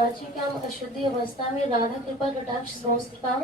महाराज जी, क्या हम अशुद्धि अवस्था में राधा कृपा कटाक्ष स्तोत्र का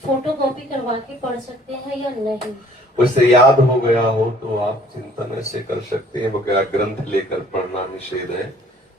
फोटो कॉपी करवा के पढ़ सकते हैं या नहीं? उसे याद हो गया हो तो आप चिंतन ऐसे कर सकते हैं, वगैरह ग्रंथ लेकर पढ़ना निषेध है।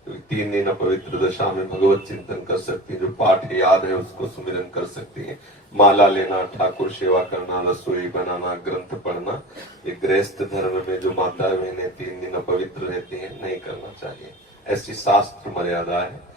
तो 3 दिन अपवित्र दशा में भगवत चिंतन कर सकती है। जो पाठ याद है उसको सुमिरन कर सकती है। माला लेना, ठाकुर सेवा करना, रसोई बनाना, ग्रंथ पढ़ना, ये गृहस्थ धर्म में जो माता बहनें 3 दिन अपवित्र रहती हैं, नहीं करना चाहिए। ऐसी शास्त्र मर्यादा है।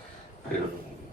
फिर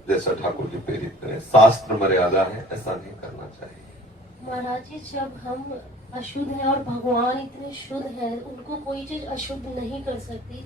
जैसा ठाकुर जी प्रेरित करें, शास्त्र मर्यादा है, ऐसा नहीं करना चाहिए। महाराज जी, जब हम अशुद्ध हैं और भगवान इतने शुद्ध हैं, उनको कोई चीज अशुद्ध नहीं कर सकती,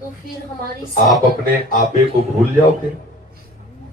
तो फिर हमारी आप अपने आपे को भूल जाओ फिर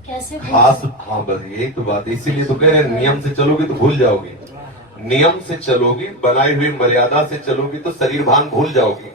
कैसे? खास, हाँ बस यही तो बात, इसीलिए तो कह रहे हैं नियम से चलोगी तो भूल जाओगी। नियम से चलोगी, बनाई हुई मर्यादा से चलोगी तो शरीर भान भूल जाओगी।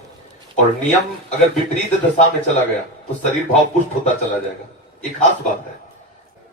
और नियम अगर विपरीत दशा में चला गया तो शरीर भाव पुष्ट होता चला जाएगा। ये खास बात है।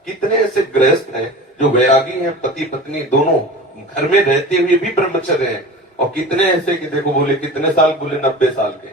कितने ऐसे गृहस्थ हैं जो वैरागी हैं, पति पत्नी दोनों घर में रहते हुए भी ब्रह्मचर्य हैं, और कितने ऐसे कि देखो बोले कितने साल, बोले 90 साल के,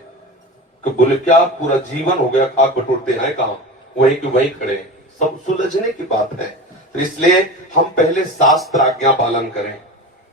तो बोले क्या पूरा जीवन हो गया, खाक बटोरते हैं कहां, वही के वही खड़े हैं। सब सुलझने की बात है। तो इसलिए हम पहले शास्त्र आज्ञा पालन करें,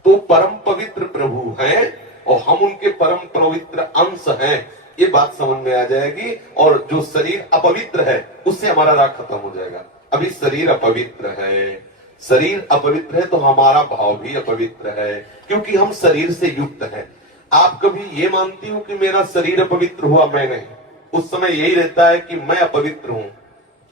तो परम पवित्र प्रभु हैं और हम उनके परम पवित्र अंश हैं, ये बात समझ में आ जाएगी। और जो शरीर अपवित्र है उससे हमारा राग खत्म हो जाएगा। अभी शरीर अपवित्र है, शरीर अपवित्र है तो हमारा भाव भी अपवित्र है, क्योंकि हम शरीर से युक्त हैं। आप कभी ये मानती हो कि मेरा शरीर अपवित्र हुआ? मैं नहीं। उस समय यही रहता है कि मैं अपवित्र हूं,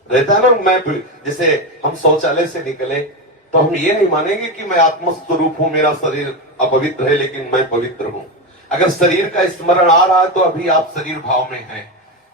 रहता है ना। मैं जैसे हम शौचालय से निकले तो हम ये नहीं मानेंगे कि मैं आत्मस्वरूप हूं, मेरा शरीर अपवित्र है लेकिन मैं पवित्र हूं। अगर शरीर का स्मरण आ रहा है तो अभी आप शरीर भाव में हैं।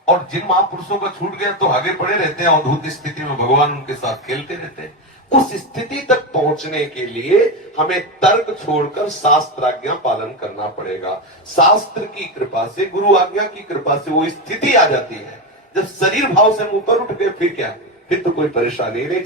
और जिन महापुरुषों का छूट गया तो आगे पड़े रहते हैं, अवधूत स्थिति में भगवान उनके साथ खेलते रहते हैं। उस स्थिति तक पहुंचने के लिए हमें तर्क छोड़कर शास्त्र आज्ञा पालन करना पड़ेगा। शास्त्र की कृपा से, गुरु आज्ञा की कृपा से वो स्थिति आ जाती है। जब शरीर भाव से ऊपर उठ गए फिर क्या, फिर तो कोई परेशानी नहीं।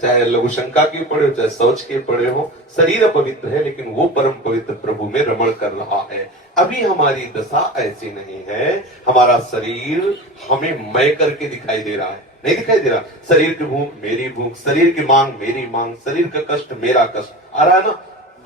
चाहे लघु शंका की पड़े हो, चाहे शौच के पड़े हो, शरीर अपवित्र है लेकिन वो परम पवित्र प्रभु में रमण कर रहा है। अभी हमारी दशा ऐसी नहीं है। हमारा शरीर हमें मय करके दिखाई दे रहा है, नहीं दिखाई दे रहा। शरीर की भूख मेरी भूख, शरीर की मांग मेरी मांग, शरीर का कष्ट मेरा कष्ट आ रहा है ना।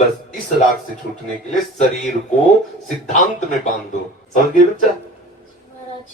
बस इस राग से छूटने के लिए शरीर को सिद्धांत में बांध दो। समझ गए बच्चा?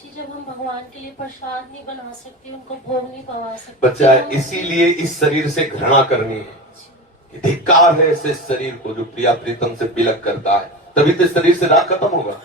जब हम भगवान के लिए प्रसाद नहीं बना सकते, उनको भोग नहीं पवा सकते बच्चा, इसीलिए इस शरीर से घृणा करनी है। धिक्कार है ऐसे शरीर को जो प्रिया प्रीतम से बिलक करता है, तभी तो शरीर से राग खत्म होगा।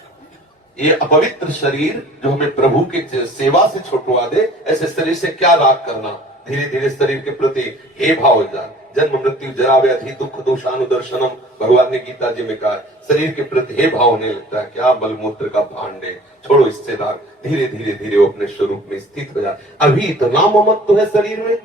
ये अपवित्र शरीर जो हमें प्रभु के सेवा से छुटवा दे, ऐसे शरीर से क्या राग करना। धीरे धीरे शरीर के प्रति हे भाव हो जाए। जन्म मृत्यु जरा व्याधि दुख दोषानुदर्शनम, भगवान ने गीता जी में कहा। शरीर के प्रति हे भाव होने लगता है, क्या मलमूत्र का भांड है, छोड़ो इससे राग। धीरे धीरे धीरे वो अपने स्वरूप में स्थित हो जाए। अभी इतना ममत्व है शरीर में,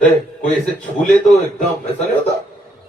कोई ऐसे छू ले तो एकदम ऐसा नहीं होता।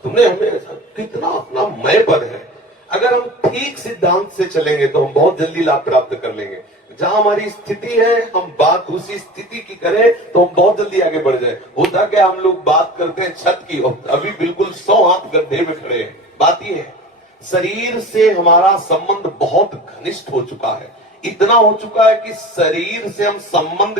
तुमने हमें ऐसा कितना अपना मय पद है। अगर हम ठीक सिद्धांत से चलेंगे तो हम बहुत जल्दी लाभ प्राप्त कर लेंगे। जहां हमारी स्थिति है, हम बात उसी स्थिति की करें तो हम बहुत जल्दी आगे बढ़ जाए। होता क्या, हम लोग बात करते हैं छत की, अभी बिल्कुल 100 हाथ गड्ढे में खड़े हैं। बात ये है, शरीर से हमारा संबंध बहुत घनिष्ठ हो चुका है। इतना हो चुका है कि शरीर से हम संबंध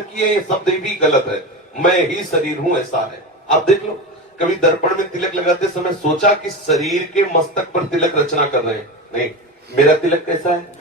किए, ये शब्द भी गलत है। मैं ही शरीर हूं ऐसा है। आप देख लो, कभी दर्पण में तिलक लगाते समय सोचा कि शरीर के मस्तक पर तिलक रचना कर रहे हैं? नहीं। मेरा तिलक कैसा है,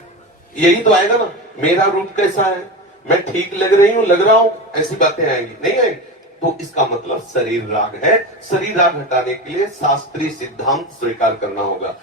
यही तो आएगा ना। मेरा रूप कैसा है, मैं ठीक लग रही हूं, लग रहा हूं, ऐसी बातें आएंगी? नहीं आएंगी। तो इसका मतलब शरीर राग है। शरीर राग हटाने के लिए शास्त्रीय सिद्धांत स्वीकार करना होगा।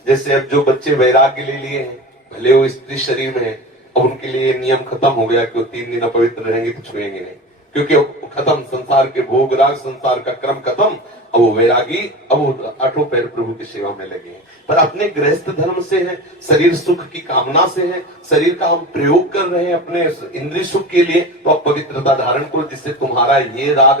जैसे अब जो बच्चे वैराग्य ले लिए हैं, भले वो स्त्री शरीर में है, अब उनके लिए नियम खत्म हो गया कि वो 3 दिन अपवित्र रहेंगे तो छुएंगे नहीं, क्योंकि खत्म संसार के भोग राग, संसार का क्रम खत्म। अब वो वैरागी, अब वो आठों पैर प्रभु की सेवा में लगे हैं। पर अपने गृहस्थ धर्म से है, शरीर सुख की कामना से है, शरीर का हम प्रयोग कर रहे हैं अपने इंद्रिय सुख के लिए, तो आप पवित्रता धारण करो, जिससे तुम्हारा ये राग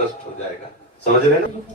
नष्ट हो जाएगा। समझ रहे हैं ना?